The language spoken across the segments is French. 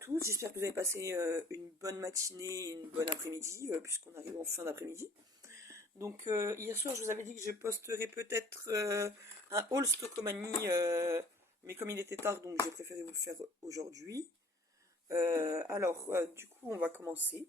tous, j'espère que vous avez passé une bonne matinée, une bonne après-midi, puisqu'on arrive en fin d'après-midi. Donc hier soir, je vous avais dit que je posterais peut-être un haul Stockomanie, mais comme il était tard, donc j'ai préféré vous le faire aujourd'hui. Du coup, on va commencer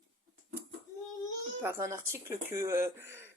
par un article que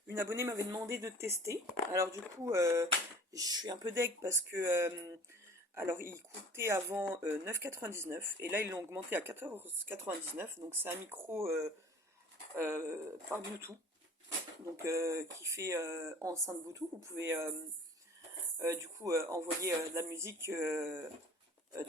une abonnée m'avait demandé de tester. Alors du coup, je suis un peu deg parce que alors il coûtait avant 9,99 et là ils l'ont augmenté à 14,99. Donc c'est un micro par Bluetooth, donc qui fait enceinte Bluetooth. Vous pouvez envoyer de la musique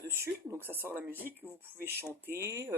dessus, donc ça sort la musique. Vous pouvez chanter.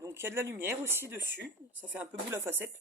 Donc il y a de la lumière aussi dessus, ça fait un peu boule à facettes.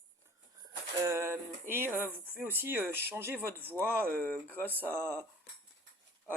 Vous pouvez aussi changer votre voix grâce à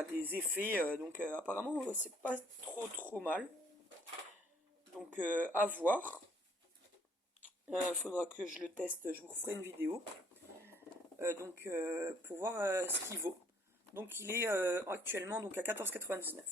des effets. Apparemment c'est pas trop mal. Donc à voir. Faudra que je le teste, je vous referai une vidéo. Pour voir ce qu'il vaut. Donc il est actuellement donc à 14,99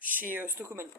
chez Stockomanie.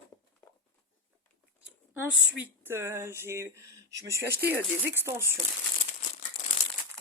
Ensuite, je me suis acheté des extensions.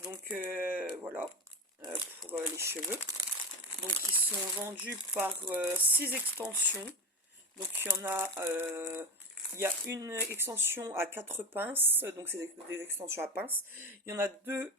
Donc voilà, pour les cheveux. Donc ils sont vendus par 6 extensions. Donc il y a une extension à 4 pinces, donc c'est des extensions à pinces. Il y en a 2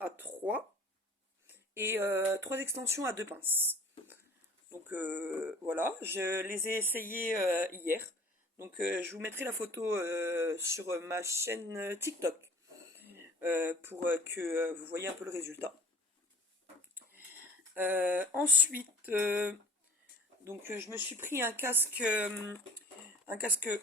à 3 et 3 extensions à 2 pinces. Donc voilà, je les ai essayées hier. Donc je vous mettrai la photo sur ma chaîne TikTok pour que vous voyez un peu le résultat. Je me suis pris un casque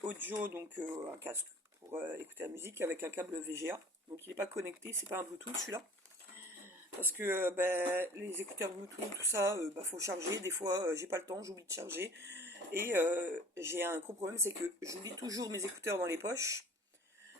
audio, donc un casque pour écouter la musique avec un câble VGA. Donc il n'est pas connecté, c'est pas un Bluetooth celui-là. Parce que les écouteurs Bluetooth, tout ça, faut charger. Des fois, j'ai pas le temps, j'oublie de charger. Et j'ai un gros problème, c'est que j'oublie toujours mes écouteurs dans les poches.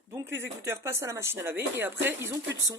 Donc les écouteurs passent à la machine à laver et après, ils ont plus de son.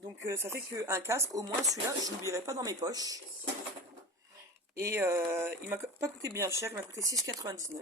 Donc ça fait qu'un casque, au moins celui-là, je l'oublierai pas dans mes poches. Et il m'a pas coûté bien cher, il m'a coûté 6,99.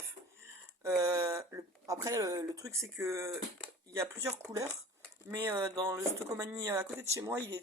Après, le truc, c'est que il y a plusieurs couleurs. Mais dans le Stockomanie à côté de chez moi, il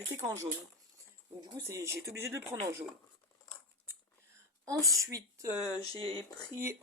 était qu'en jaune. Donc du coup, j'ai été obligé de le prendre en jaune. Ensuite, j'ai pris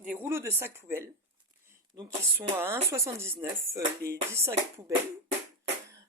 des rouleaux de sacs poubelles. Donc ils sont à 1,79 les 10 sacs poubelles.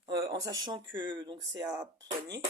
En sachant que donc c'est à poignée.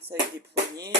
C'est avec des poignées.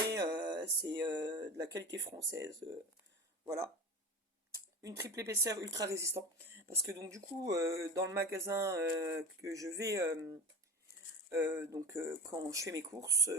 C'est de la qualité française. Voilà. Une triple épaisseur ultra résistant. Parce que donc du coup, dans le magasin que je vais quand je fais mes courses,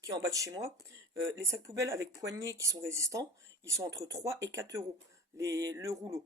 qui est en bas de chez moi, les sacs poubelles avec poignées qui sont résistants, ils sont entre 3 et 4 euros le rouleau.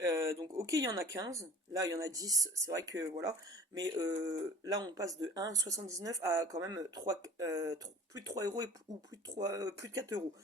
Donc ok, il y en a 15, là il y en a 10, c'est vrai que voilà, mais là on passe de 1,79 à quand même plus de 3 euros ou plus de 4 euros.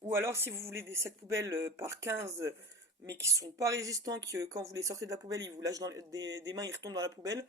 Ou alors si vous voulez des sacs poubelles par 15 mais qui sont pas résistants, que quand vous les sortez de la poubelle ils vous lâchent des mains, ils retombent dans la poubelle.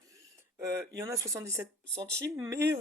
Il y en a 77 centimes, mais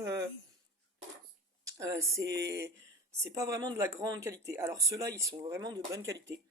c'est pas vraiment de la grande qualité. Alors ceux-là, ils sont vraiment de bonne qualité.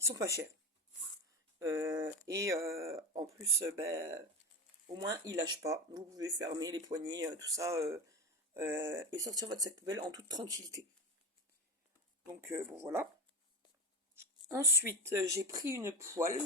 Ils sont pas chers. En plus, au moins, ils lâchent pas. Vous pouvez fermer les poignées, tout ça, et sortir votre sac poubelle en toute tranquillité. Donc, bon, voilà. Ensuite, j'ai pris une poêle.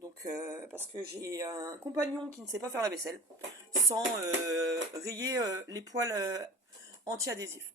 Donc, parce que j'ai un compagnon qui ne sait pas faire la vaisselle sans rayer les poêles anti-adhésifs.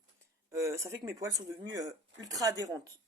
Ça fait que mes poêles sont devenues ultra adhérentes,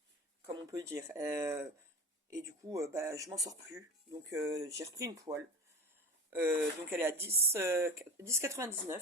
comme on peut dire. Et du coup, je m'en sors plus. Donc, j'ai repris une poêle. Donc, elle est à 10,99.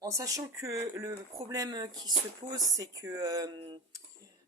En sachant que le problème qui se pose, c'est que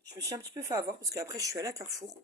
je me suis un petit peu fait avoir parce qu'après, je suis allée à Carrefour.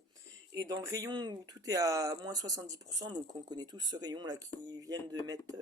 Et dans le rayon où tout est à moins 70%, donc on connaît tous ce rayon là qui viennent de mettre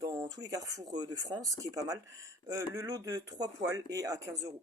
dans tous les carrefours de France, qui est pas mal, le lot de 3 poêles est à 15 euros.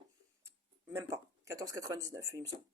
Même pas, 14,99 il me semble.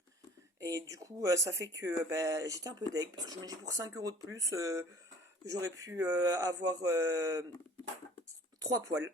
Et du coup, ça fait que j'étais un peu deg, parce que je me dis pour 5 euros de plus, j'aurais pu avoir 3 poêles.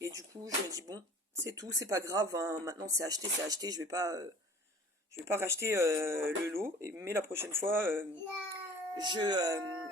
Et du coup, je me dis bon, C'est tout, c'est pas grave, hein. Maintenant c'est acheté, je vais pas racheter le lot, mais la prochaine fois,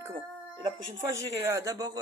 comment? La prochaine fois, j'irai d'abord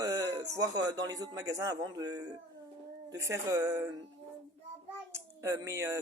voir dans les autres magasins avant de faire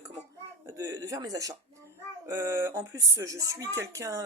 comment? De faire mes achats. En plus, je suis quelqu'un,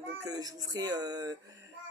donc je vous ferai,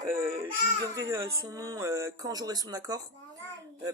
je lui donnerai son nom quand j'aurai son accord,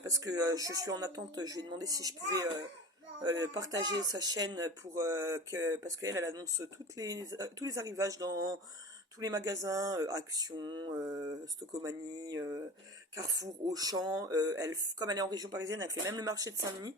parce que je suis en attente. Je lui ai demandé si je pouvais partager sa chaîne pour parce qu'elle elle annonce tous les arrivages dans tous les magasins, Action, Stocomanie, Carrefour, Auchan. Comme elle est en région parisienne, elle fait même le marché de Saint-Denis.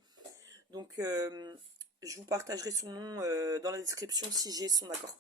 Donc je vous partagerai son nom dans la description si j'ai son accord.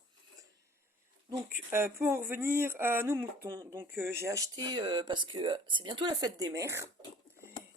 Donc pour en revenir à nos moutons, donc j'ai acheté parce que c'est bientôt la fête des mères.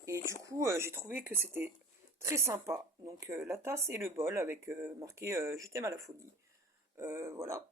Et du coup, j'ai trouvé que c'était très sympa. Donc, la tasse et le bol avec marqué Je t'aime à la folie. Voilà.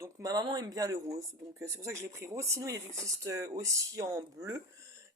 Donc, ma maman aime bien le rose. Donc, c'est pour ça que je l'ai pris rose. Sinon, il existe aussi en bleu.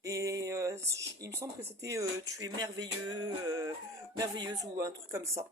Et il me semble que c'était Tu es merveilleux, merveilleuse ou un truc comme ça.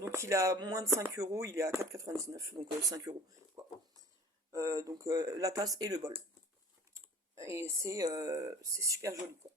Donc, il a moins de 5 euros. Il est à 4,99. Donc, 5 euros. Quoi. Donc, la tasse et le bol. Et c'est super joli, quoi.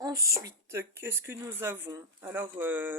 Ensuite, qu'est-ce que nous avons? Alors,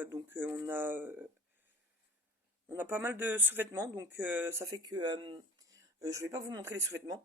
donc on a pas mal de sous-vêtements, donc ça fait que je vais pas vous montrer les sous-vêtements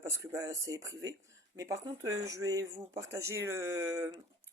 parce que bah, c'est privé. Mais par contre, je vais vous partager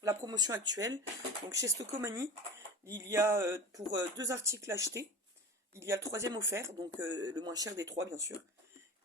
la promotion actuelle. Donc chez Stocomanie, il y a pour deux articles achetés, il y a le troisième offert, donc le moins cher des trois bien sûr.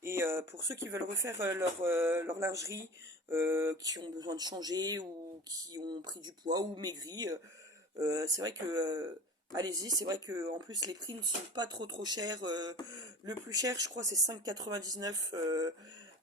Et pour ceux qui veulent refaire leur lingerie, qui ont besoin de changer ou qui ont pris du poids ou maigri, c'est vrai que allez-y, c'est vrai que en plus les prix ne sont pas trop chers. Le plus cher, je crois, c'est 5,99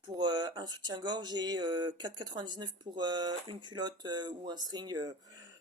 pour un soutien-gorge et 4,99 pour une culotte ou un string.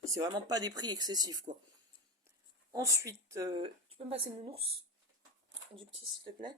C'est vraiment pas des prix excessifs, quoi. Ensuite, tu peux me passer le nounours du petit, s'il te plaît?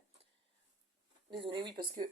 Désolée, oui, parce que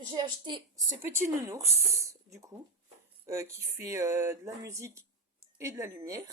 j'ai acheté ce petit nounours, du coup, qui fait de la musique et de la lumière.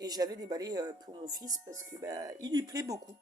Et je l'avais déballé pour mon fils parce que bah, il lui plaît beaucoup.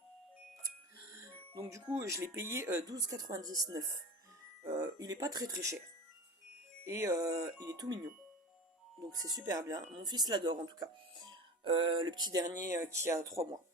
Donc du coup, je l'ai payé 12,99. Il est pas très cher. Et il est tout mignon. Donc c'est super bien. Mon fils l'adore en tout cas. Le petit dernier qui a 3 mois.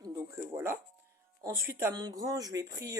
Donc voilà. Ensuite, à mon grand, je lui ai pris,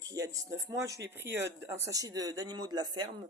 qui a 19 mois, je lui ai pris un sachet d'animaux de la ferme.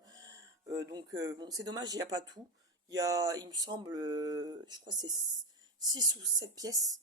Donc, bon, c'est dommage, il n'y a pas tout. Il me semble, je crois que c'est 6 ou 7 pièces.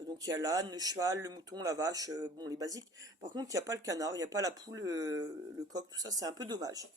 Donc, il y a l'âne, le cheval, le mouton, la vache, bon, les basiques. Par contre, il n'y a pas le canard, il n'y a pas la poule, le coq, tout ça, c'est un peu dommage.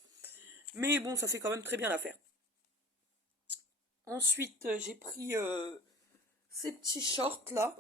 Mais bon, ça fait quand même très bien l'affaire. Ensuite, j'ai pris ces petits shorts là.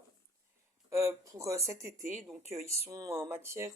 Pour cet été. Donc ils sont en matière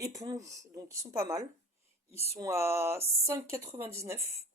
éponge, donc ils sont pas mal. Ils sont à 5,99.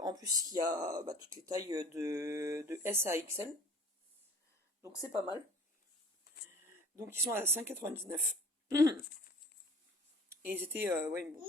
En plus, il y a bah, toutes les tailles de S à XL. Donc c'est pas mal. Donc ils sont à 5,99. Et ils étaient, ouais, bon,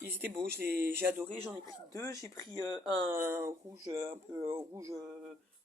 ils étaient beaux, j'ai adoré, j'en ai pris deux. J'ai pris un rouge, un peu rouge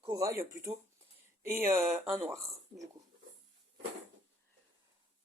corail plutôt, et un noir, du coup.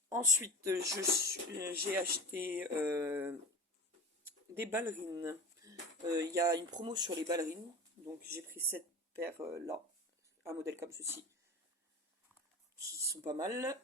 Ensuite, j'ai acheté des ballerines. Il y a une promo sur les ballerines. Donc j'ai pris cette paire là. Un modèle comme ceci. Qui sont pas mal.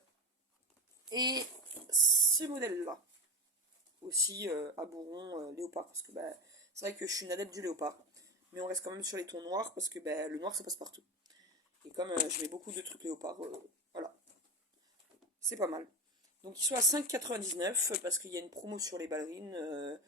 Et ce modèle là. Aussi à bourron léopard. Parce que bah, c'est vrai que je suis une adepte du léopard. Mais on reste quand même sur les tons noirs. Parce que bah, le noir ça passe partout. Et comme je mets beaucoup de trucs léopard, voilà. C'est pas mal. Donc ils sont à 5,99 parce qu'il y a une promo sur les ballerines,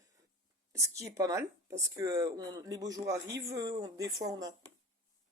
ce qui est pas mal parce que les beaux jours arrivent, des fois on a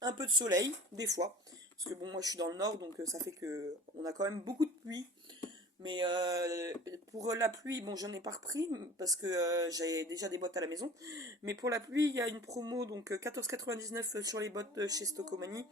un peu de soleil, des fois. Parce que bon, moi je suis dans le nord donc ça fait que on a quand même beaucoup de pluie. Mais pour la pluie, bon j'en ai pas repris parce que j'ai déjà des bottes à la maison. Mais pour la pluie, il y a une promo donc 14,99 sur les bottes chez Stocomanie.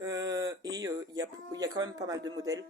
Et il y a quand même pas mal de modèles.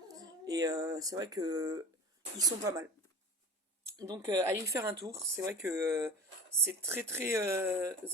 Et c'est vrai que ils sont pas mal. Donc allez y faire un tour, c'est vrai que c'est très très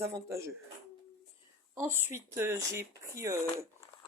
avantageux. Ensuite j'ai pris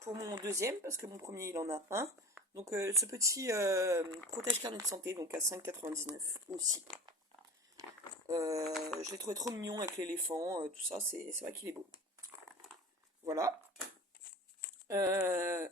pour mon deuxième, parce que mon premier il en a un, donc ce petit protège carnet de santé, donc à 5,99 aussi. Je l'ai trouvé trop mignon avec l'éléphant, tout ça, c'est vrai qu'il est beau. Voilà. Euh,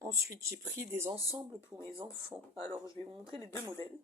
Ensuite, j'ai pris des ensembles pour mes enfants. Alors, je vais vous montrer les deux modèles.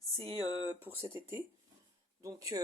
C'est pour cet été. Donc,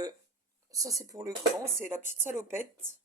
ça, c'est pour le grand. C'est la petite salopette.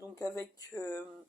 Donc, avec le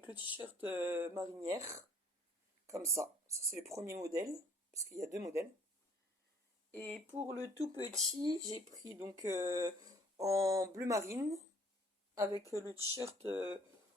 t-shirt marinière. Comme ça. Ça, c'est le premier modèle. Parce qu'il y a deux modèles. Et pour le tout petit, j'ai pris donc en bleu marine. Avec le t-shirt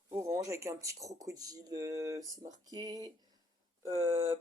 orange. Avec un petit crocodile. C'est marqué.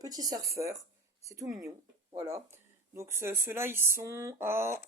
Petit surfeur, c'est tout mignon, voilà. Donc ceux-là ils sont à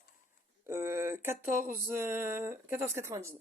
14, 14,99.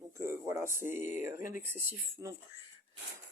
Donc voilà, c'est rien d'excessif non plus.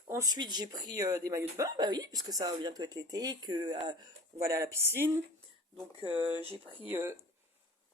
Ensuite j'ai pris des maillots de bain, bah oui, parce que ça va bientôt être l'été, que on va aller à la piscine. Donc j'ai pris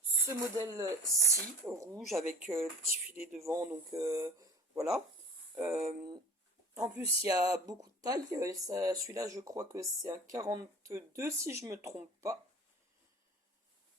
ce modèle-ci, rouge, avec le petit filet devant, donc voilà. Euh, En plus, il y a beaucoup de tailles. Celui-là, je crois que c'est un 42, si je me trompe pas.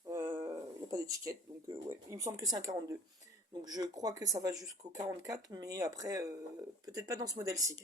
Il n'y a pas d'étiquette, donc ouais. Il me semble que c'est un 42. Donc je crois que ça va jusqu'au 44, mais après, peut-être pas dans ce modèle-ci.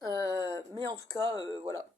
Mais en tout cas, voilà.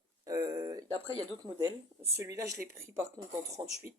Après, il y a d'autres modèles. Celui-là, je l'ai pris par contre en 38.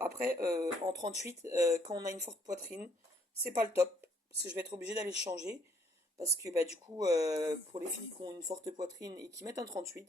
Après, en 38, quand on a une forte poitrine, c'est pas le top. Parce que je vais être obligée d'aller le changer. Parce que bah, du coup, pour les filles qui ont une forte poitrine et qui mettent un 38,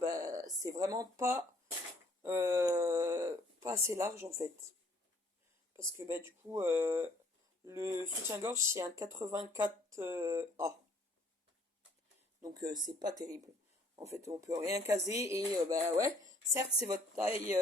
bah, c'est vraiment pas assez large en fait. Parce que bah, du coup, le soutien-gorge c'est un 84A. Donc c'est pas terrible. En fait, on peut rien caser et bah ouais, certes c'est votre taille,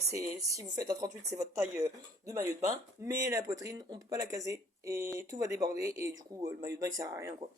si vous faites un 38 c'est votre taille de maillot de bain, mais la poitrine on peut pas la caser et tout va déborder et du coup le maillot de bain il sert à rien quoi.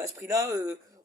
À ce prix-là,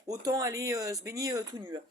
autant aller se baigner tout nu, hein.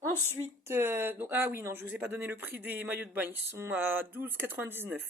Ensuite, donc, ah oui non, je vous ai pas donné le prix des maillots de bain, ils sont à 12,99.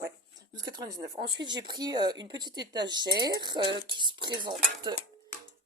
Ouais, 12,99. Ensuite j'ai pris une petite étagère qui se présente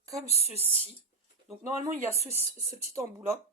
comme ceci. Donc normalement il y a ce petit embout là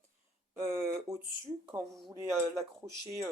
au-dessus quand vous voulez l'accrocher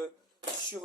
sur...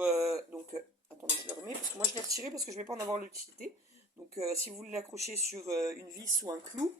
donc attendez, je le remets parce que moi je l'ai retiré parce que je ne vais pas en avoir l'utilité. Donc si vous voulez l'accrocher sur une vis ou un clou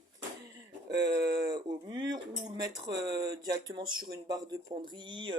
au mur ou le mettre directement sur une barre de penderie,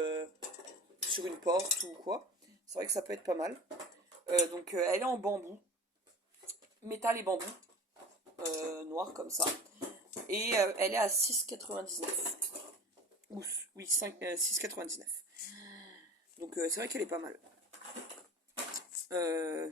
sur une porte ou quoi, c'est vrai que ça peut être pas mal. Donc elle est en bambou, métal et bambou, noir comme ça. Et elle est à 6,99. Oui, 6,99. Donc c'est vrai qu'elle est pas mal. Euh,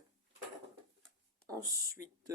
Ensuite,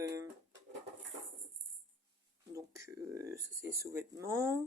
donc ça c'est les sous-vêtements.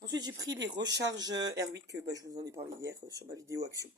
Ensuite j'ai pris les recharges Airwick, bah, je vous en ai parlé hier sur ma vidéo Action.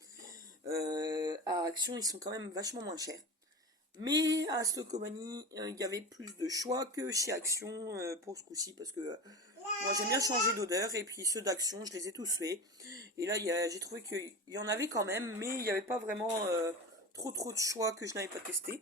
À Action ils sont quand même vachement moins chers. Mais à Stockomanie, il y avait plus de choix que chez Action pour ce coup-ci parce que moi j'aime bien changer d'odeur et puis ceux d'Action je les ai tous faits. Et là j'ai trouvé qu'il y en avait quand même mais il n'y avait pas vraiment trop de choix que je n'avais pas testé.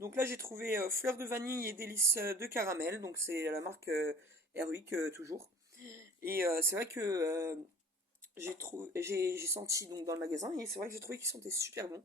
Donc là j'ai trouvé fleur de vanille et délices de caramel, donc c'est la marque Airwick toujours. Et c'est vrai que j'ai senti donc dans le magasin et c'est vrai que j'ai trouvé qu'ils sentaient super bons.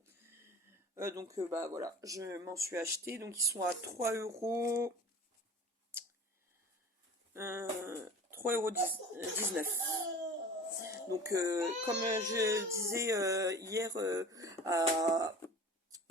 Donc bah voilà, je m'en suis acheté. Donc ils sont à 3 euros. 3,19 €. Donc comme je disais hier à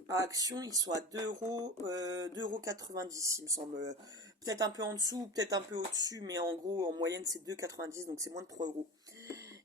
Action, ils sont à 2 euros, 2,90 € il me semble. Peut-être un peu en dessous, peut-être un peu au-dessus, mais en gros en moyenne c'est 2,90 €, donc c'est moins de 3 euros.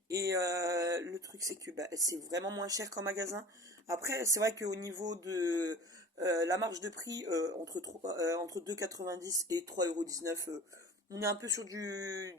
Et le truc, c'est que bah, c'est vraiment moins cher qu'en magasin. Après, c'est vrai qu'au niveau de la marge de prix, entre 2,90 et 3,19 €, on est un peu sur du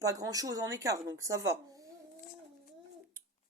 pas grand-chose en écart, donc ça va.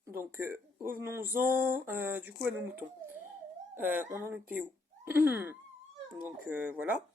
Donc, revenons-en du coup à nos moutons. On en était où? Donc, voilà.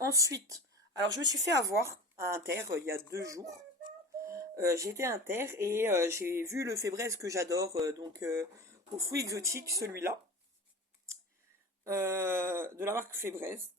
Ensuite, alors je me suis fait avoir à Inter il y a 2 jours. J'ai été à Inter et j'ai vu le fébraise que j'adore, donc aux fruits exotiques, celui-là, de la marque Fébraise.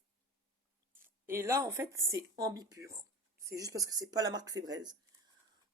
Et là, en fait, c'est Ambipur. C'est juste parce que c'est pas la marque Fébraise.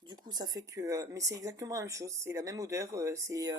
Du coup, ça fait que. Mais c'est exactement la même chose, c'est la même odeur, c'est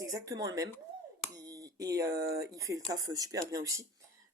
exactement le même. Il fait le taf super bien aussi.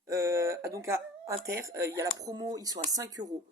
Donc à Inter, il y a la promo, ils sont à 5 euros.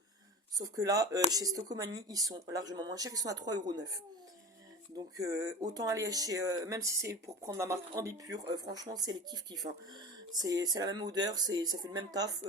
Sauf que là, chez Stocomanie, ils sont largement moins chers, ils sont à 3,9 €. Donc autant aller chez, même si c'est pour prendre la marque Ambipur, franchement c'est les kiff hein. C'est la même odeur, ça fait le même taf.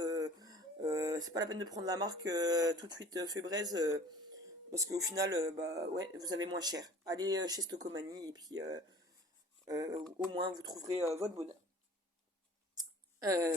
C'est pas la peine de prendre la marque tout de suite Febreze, parce qu'au final, bah ouais, vous avez moins cher. Allez chez Stocomanie et puis au moins vous trouverez votre bonheur.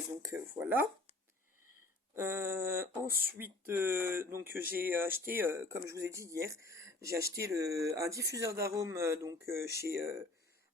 Donc voilà. Ensuite, donc j'ai acheté, comme je vous ai dit hier, j'ai acheté un diffuseur d'arômes donc chez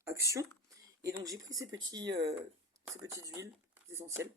Action. Et donc j'ai pris ces petites huiles essentielles.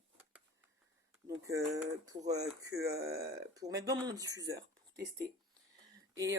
Donc pour mettre dans mon diffuseur, pour tester. Et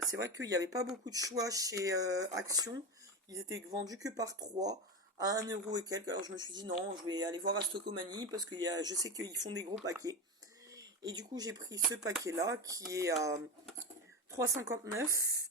c'est vrai qu'il n'y avait pas beaucoup de choix chez Action. Ils étaient vendus que par 3 à 1 € et quelques. Alors je me suis dit non, je vais aller voir à Stocomanie parce que je sais qu'ils font des gros paquets. Et du coup j'ai pris ce paquet là qui est à 3,59.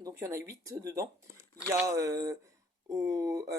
Donc il y en a 8 dedans. Il y a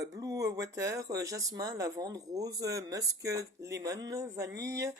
Blue Water, jasmin, lavande, rose, musk, lemon, vanille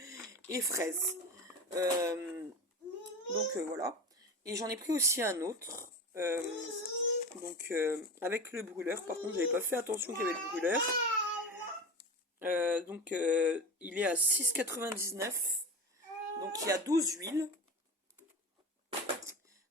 et fraise. Euh, donc voilà. Et j'en ai pris aussi un autre. Donc avec le brûleur. Par contre, j'avais pas fait attention qu'il y avait le brûleur. Donc il est à 6,99. Donc il y a 12 huiles.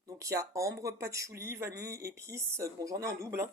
Donc il y a ambre, patchouli, vanille, épices. Bon, j'en ai en double, hein.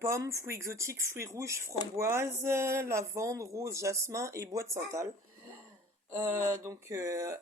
Pommes, fruits exotiques, fruits rouges, framboises, lavande, rose, jasmin et bois de santal. Euh, donc, euh,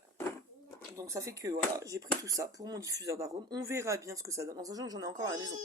donc ça fait que voilà, j'ai pris tout ça pour mon diffuseur d'arômes. On verra bien ce que ça donne, en sachant que j'en ai encore à la maison.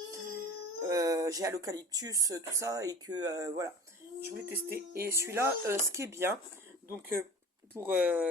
J'ai à l'eucalyptus, tout ça, et que voilà, je voulais tester. Et celui-là, ce qui est bien, donc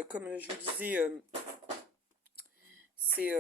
comme je vous disais, c'est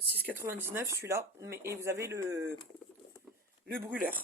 6,99 celui-là, et vous avez le brûleur.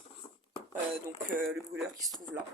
Le brûleur qui se trouve là.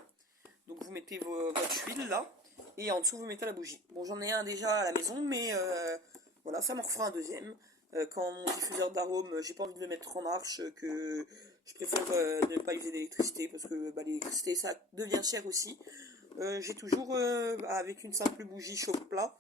Donc vous mettez votre huile là, et en dessous vous mettez la bougie. Bon, j'en ai un déjà à la maison, mais voilà, ça m'en refera un deuxième. Quand mon diffuseur d'arômes, j'ai pas envie de le mettre en marche, que je préfère ne pas user d'électricité, parce que bah, l'électricité ça devient cher aussi. J'ai toujours, avec une simple bougie chauffe plat,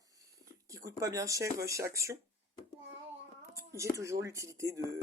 qui coûte pas bien cher chez Action, j'ai toujours l'utilité de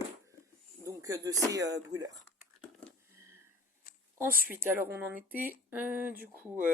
ces brûleurs. Ensuite, alors on en était du coup,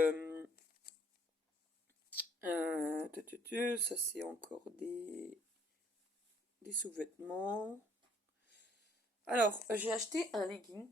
ça c'est encore des sous-vêtements. Alors j'ai acheté un legging,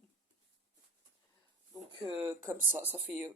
donc comme ça fait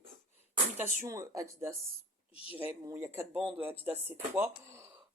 imitation Adidas, je dirais. Bon, il y a 4 bandes, Adidas c'est 3,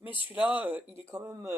mais celui-là il est quand même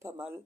pas mal.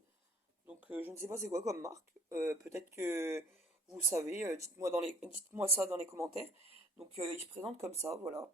Donc je ne sais pas c'est quoi comme marque. Peut-être que vous savez, dites-moi ça dans les commentaires. Donc il se présente comme ça, voilà,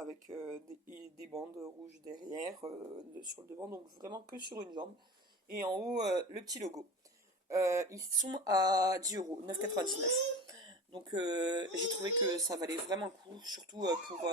avec des bandes rouges derrière, sur le devant, donc vraiment que sur une jambe. Et en haut, le petit logo. Ils sont à 10 €, 9,99. Donc j'ai trouvé que ça valait vraiment le coup, surtout pour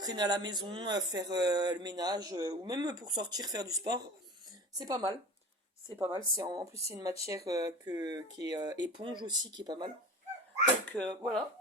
traîner à la maison, faire le ménage, ou même pour sortir faire du sport. C'est pas mal. C'est pas mal. En plus, c'est une matière qui est éponge aussi, qui est pas mal. Donc voilà.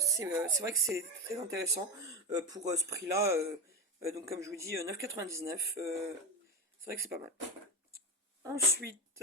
C'est vrai que c'est très intéressant pour ce prix-là. Donc comme je vous dis, 9,99. C'est vrai que c'est pas mal. Ensuite,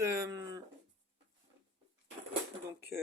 donc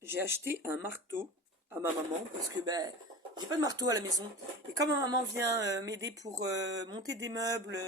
j'ai acheté un marteau à ma maman parce que ben j'ai pas de marteau à la maison. Et quand ma maman vient m'aider pour monter des meubles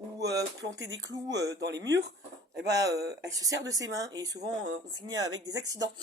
ou planter des clous dans les murs, et ben, elle se sert de ses mains et souvent on finit avec des accidents.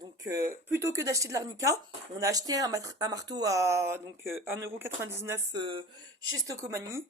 Donc plutôt que d'acheter de l'arnica, on a acheté un marteau à donc 1,99 € chez Stocomanie.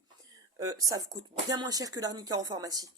Ça vous coûte bien moins cher que l'arnica en pharmacie.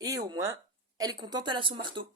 Et au moins, elle est contente, elle a son marteau.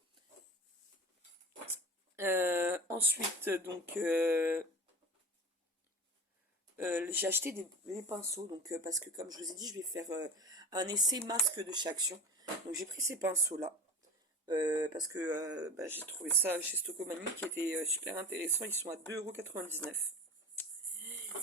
Ensuite, donc, j'ai acheté des pinceaux, donc, parce que comme je vous ai dit, je vais faire un essai masque de chez Action. Donc j'ai pris ces pinceaux-là, parce que bah, j'ai trouvé ça chez Stocomanie qui était super intéressant. Ils sont à 2,99 €.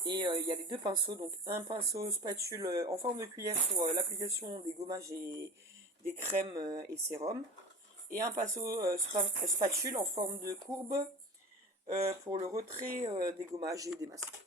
Et il y a les deux pinceaux, donc un pinceau spatule en forme de cuillère pour l'application des gommages et des crèmes et sérums. Et un pinceau spatule en forme de courbe pour le retrait des gommages et des masques.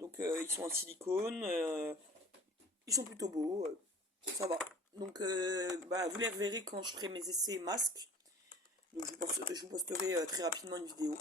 Donc ils sont en silicone, ils sont plutôt beaux, ça va. Donc bah, vous les reverrez quand je ferai mes essais masques. Donc je vous posterai très rapidement une vidéo.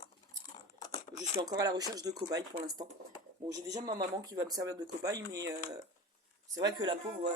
Je suis encore à la recherche de cobayes pour l'instant. Bon, j'ai déjà ma maman qui va me servir de cobaye, mais c'est vrai que la pauvre,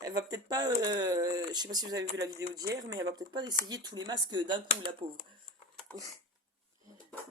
elle va peut-être pas. Je sais pas si vous avez vu la vidéo d'hier, mais elle va peut-être pas essayer tous les masques d'un coup, la pauvre.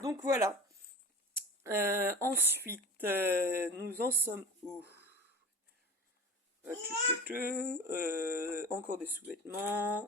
Donc voilà. Ensuite, nous en sommes où? Encore des sous-vêtements.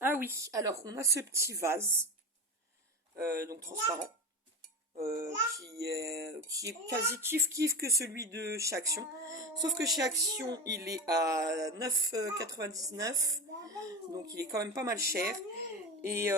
Ah oui, alors on a ce petit vase, donc transparent, qui est quasi kiff que celui de chez Action. Sauf que chez Action, il est à 9,99 €, donc il est quand même pas mal cher. Et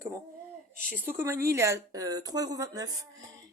comment? Chez Stocomanie, il est à 3,29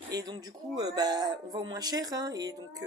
€. Et donc du coup, bah, on va au moins cher, hein, et donc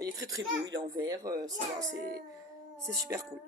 il est très beau, il est en verre, ça va, c'est super cool.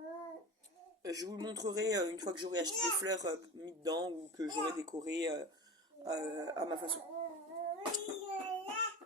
Je vous le montrerai une fois que j'aurai acheté des fleurs mis dedans ou que j'aurai décoré à ma façon.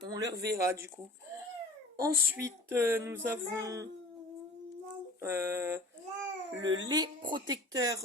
On le reverra du coup. Ensuite, nous avons le lait protecteur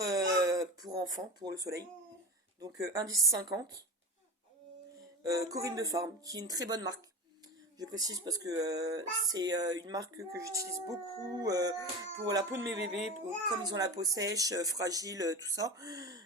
pour enfants, pour le soleil. Donc indice 50. Corinne de Farm, qui est une très bonne marque. Je précise parce que c'est une marque que j'utilise beaucoup pour la peau de mes bébés, comme ils ont la peau sèche, fragile, tout ça.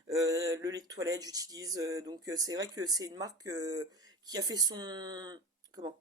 Le lait de toilette, j'utilise. Donc c'est vrai que c'est une marque qui a fait son... Comment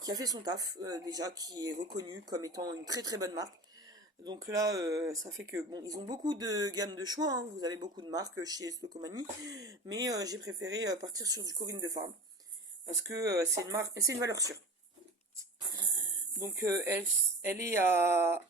qui a fait son taf déjà, qui est reconnue comme étant une très bonne marque. Donc là, ça fait que, bon, ils ont beaucoup de gamme de choix, hein. Vous avez beaucoup de marques chez Stocomanie, mais j'ai préféré partir sur du Corinne de Farm, parce que c'est une marque, c'est une valeur sûre. Donc elle est à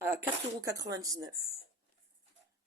4,99 €.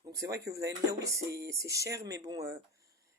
Donc c'est vrai que vous allez me dire, oui, c'est cher, mais bon,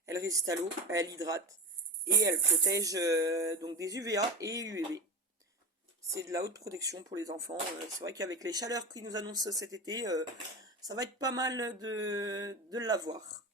elle résiste à l'eau, elle hydrate, et elle protège donc des UVA et UVB. C'est de la haute protection pour les enfants. C'est vrai qu'avec les chaleurs qui nous annoncent cet été, ça va être pas mal de l'avoir.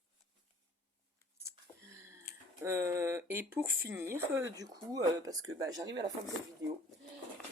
Et pour finir, du coup, parce que bah, j'arrive à la fin de cette vidéo,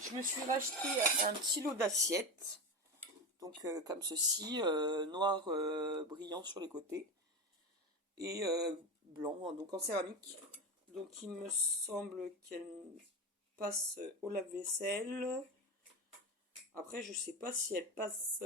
je me suis racheté un petit lot d'assiettes. Donc comme ceci, noir brillant sur les côtés et blanc, hein, donc en céramique. Donc il me semble qu'elle passe au lave-vaisselle. Après, je sais pas si elle passe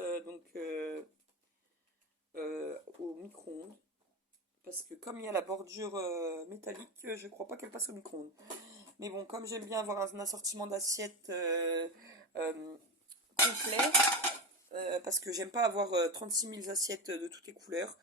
au micro-ondes. Parce que comme il y a la bordure métallique, je crois pas qu'elle passe au micro-ondes. Mais bon, comme j'aime bien avoir un assortiment d'assiettes complet, parce que j'aime pas avoir 36 000 assiettes de toutes les couleurs.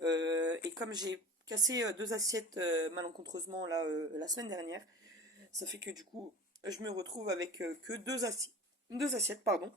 Et comme j'ai cassé deux assiettes malencontreusement là, la semaine dernière, ça fait que du coup, je me retrouve avec que deux assiettes pardon,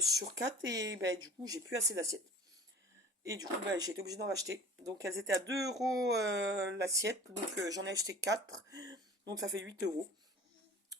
sur 4 et bah, du coup, j'ai plus assez d'assiettes. Et du coup, bah, j'ai été obligée d'en racheter. Donc elles étaient à 2 € l'assiette, donc j'en ai acheté 4, donc ça fait 8 €.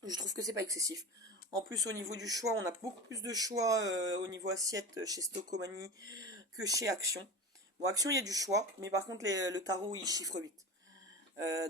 Je trouve que c'est pas excessif. En plus, au niveau du choix, on a beaucoup plus de choix au niveau assiette chez Stocomanie que chez Action. Bon, Action, il y a du choix, mais par contre, le tarot, il chiffre 8.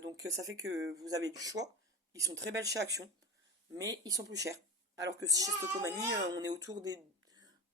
Donc ça fait que vous avez du choix. Ils sont très belles chez Action, mais ils sont plus chers. Alors que chez Stocomanie, on est autour des...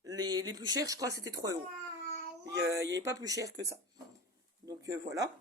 Les plus chers, je crois, c'était 3 €. Il n'y avait pas plus cher que ça. Donc voilà.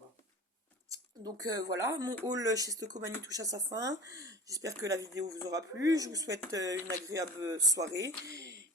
Donc voilà, mon haul chez Stocomanie touche à sa fin. J'espère que la vidéo vous aura plu. Je vous souhaite une agréable soirée.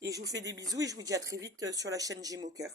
Et je vous fais des bisous et je vous dis à très vite sur la chaîne Gémoker.